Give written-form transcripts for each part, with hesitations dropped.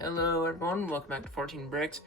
Hello everyone, welcome back to 14 Bricks.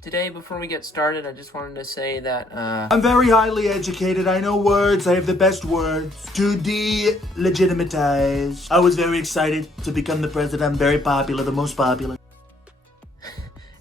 Today, before we get started, I just wanted to say that, I'm very highly educated, I know words, I have the best words to delegitimize. I was very excited to become the president. I'm very popular, the most popular.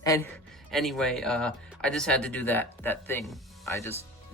and anyway, I just had to do that thing. It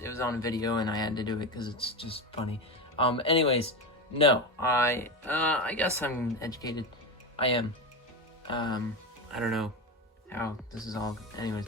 was on a video and I had to do it because it's just funny. Anyways, no, I guess I'm educated. I am. I don't know how this is all. Anyways,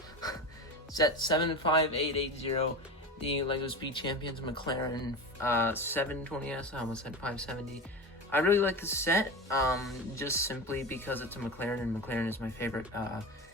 set 75880. The LEGO Speed Champions McLaren 720S. I almost said 570. I really like the set, just simply because it's a McLaren, and McLaren is my favorite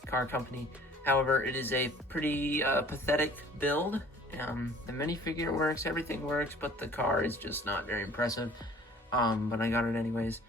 car company. However, it is a pretty pathetic build. The minifigure works, everything works, but the car is just not very impressive. But I got it anyways.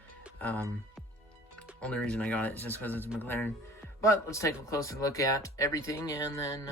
Only reason I got it is just because it's a McLaren. But let's take a closer look at everything, and then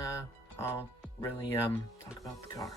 I'll really talk about the car.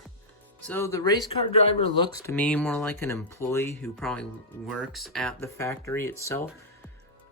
So the race car driver looks to me more like an employee who probably works at the factory itself.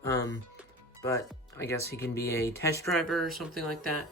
But I guess he can be a test driver or something like that.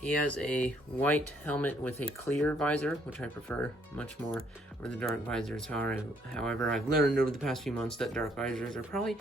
He has a white helmet with a clear visor, which I prefer much more over the dark visors. However, I've learned over the past few months that dark visors are probably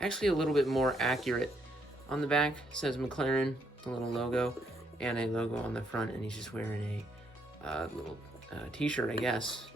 actually a little bit more accurate. On the back it says McLaren, the little logo, and a logo on the front, and he's just wearing a little t-shirt, I guess.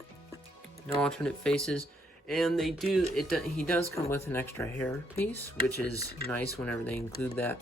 No alternate faces, and he does come with an extra hair piece, which is nice whenever they include that.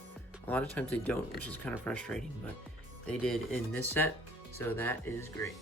A lot of times they don't, which is kind of frustrating, but they did in this set, so that is great.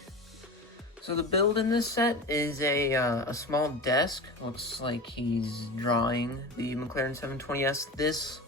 So the build in this set is a small desk. Looks like he's drawing the McLaren 720S. This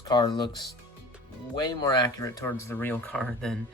car looks way more accurate towards the real car than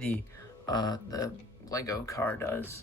the Lego car does.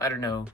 I don't know.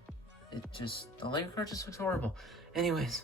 The Lego car just looks horrible. Anyways,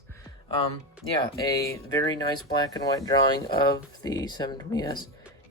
yeah, a very nice black and white drawing of the 720S.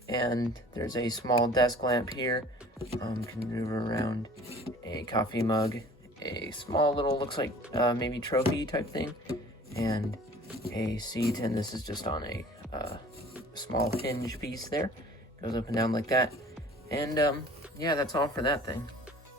And there's a small desk lamp here. Can maneuver around, a coffee mug, a small little, looks like maybe trophy type thing, and a seat, and this is just on a small hinge piece there. Goes up and down like that. And yeah, that's all for that thing.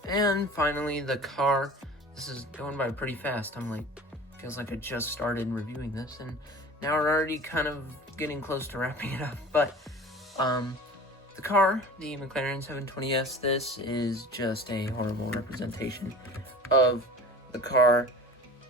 And finally, the car. This is going by pretty fast. Feels like I just started reviewing this, and now we're already kind of getting close to wrapping it up. But the car, the McLaren 720S, this is just a horrible representation of the car.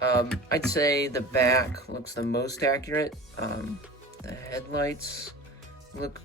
I'd say the back looks the most accurate. The headlights look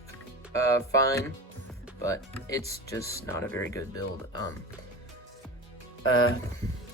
fine, but it's just not a very good build.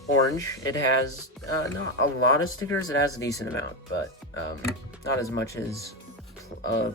Orange, it has not a lot of stickers. It has a decent amount, but not as much as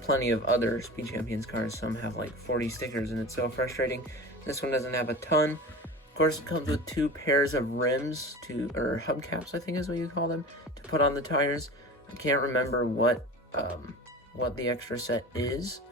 plenty of other Speed Champions cars. Some have like 40 stickers, and it's so frustrating. This one doesn't have a ton. Of course, it comes with 2 pairs of rims, or hubcaps, I think is what you call them, to put on the tires. I can't remember what the extra set is,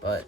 but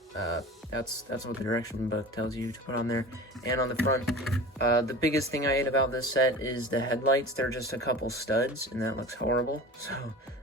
that's what the direction book tells you to put on there. And on the front, the biggest thing I hate about this set is the headlights. They're just a couple studs, and that looks horrible. So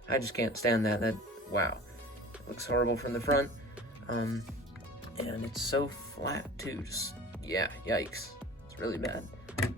I just can't stand that. Wow. Looks horrible from the front, and it's so flat too. Yeah, yikes, it's really bad.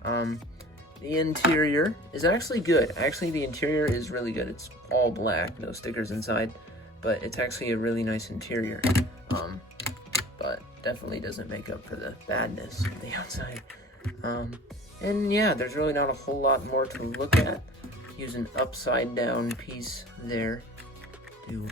The interior is actually good. Actually, the interior is really good. It's all black, no stickers inside, but it's actually a really nice interior. But definitely doesn't make up for the badness of the outside. And yeah, there's really not a whole lot more to look at. Use an upside down piece there to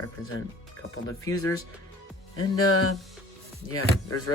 represent a couple diffusers, and yeah, there's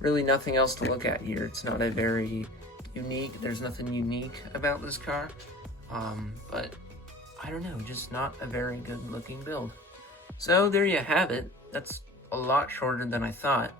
really nothing else to look at here. It's not a very unique, there's nothing unique about this car, but I don't know, just not a very good looking build. So there you have it. That's a lot shorter than I thought.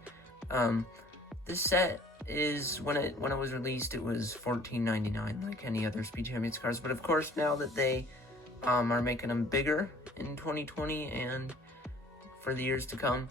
This set is, when it was released, it was $14.99 like any other Speed Champions cars, but of course now that they are making them bigger in 2020 and for the years to come,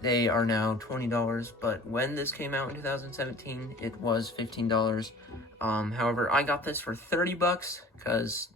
they are now $20, but when this came out in 2017, it was $15. However, I got this for $30 because,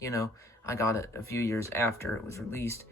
I got it a few years after it was released,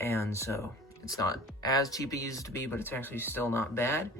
and so It's not as cheap as it used to be, but it's actually still not bad.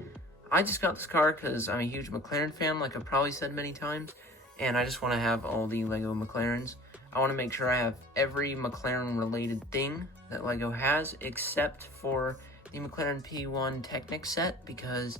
I just got this car because I'm a huge McLaren fan, like I've probably said many times, and I just want to have all the LEGO McLarens. I want to make sure I have every McLaren-related thing that LEGO has, except for the McLaren P1 Technic set, because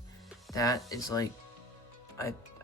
that is like,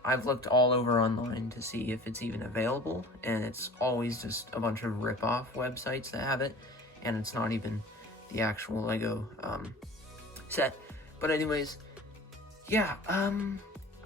I've looked all over online to see if it's even available, and it's always just a bunch of rip-off websites that have it, and it's not even the actual LEGO set. But anyways, yeah,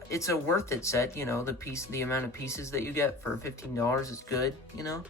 it's a worth it set, you know, the amount of pieces that you get for $15 is good, you know,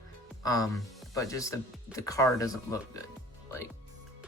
but just the car doesn't look good. Like,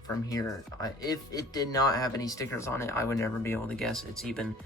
from here, if it did not have any stickers on it, I would never be able to guess it's even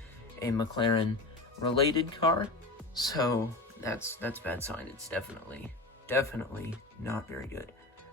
a McLaren related car, so that's bad sign. It's definitely not very good.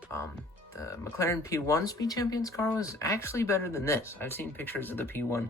The McLaren P1 Speed Champions car was actually better than this. I've seen pictures of the P1.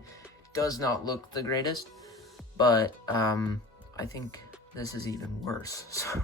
Does not look the greatest, but I think this is even worse. So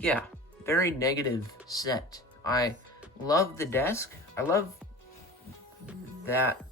yeah, very negative set. I love the desk. I love that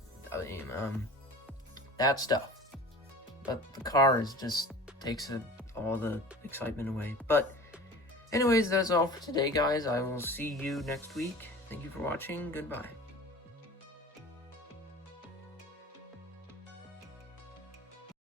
that stuff, but the car is just takes all the excitement away. But anyways, that's all for today, guys. I will see you next week. Thank you for watching. Goodbye.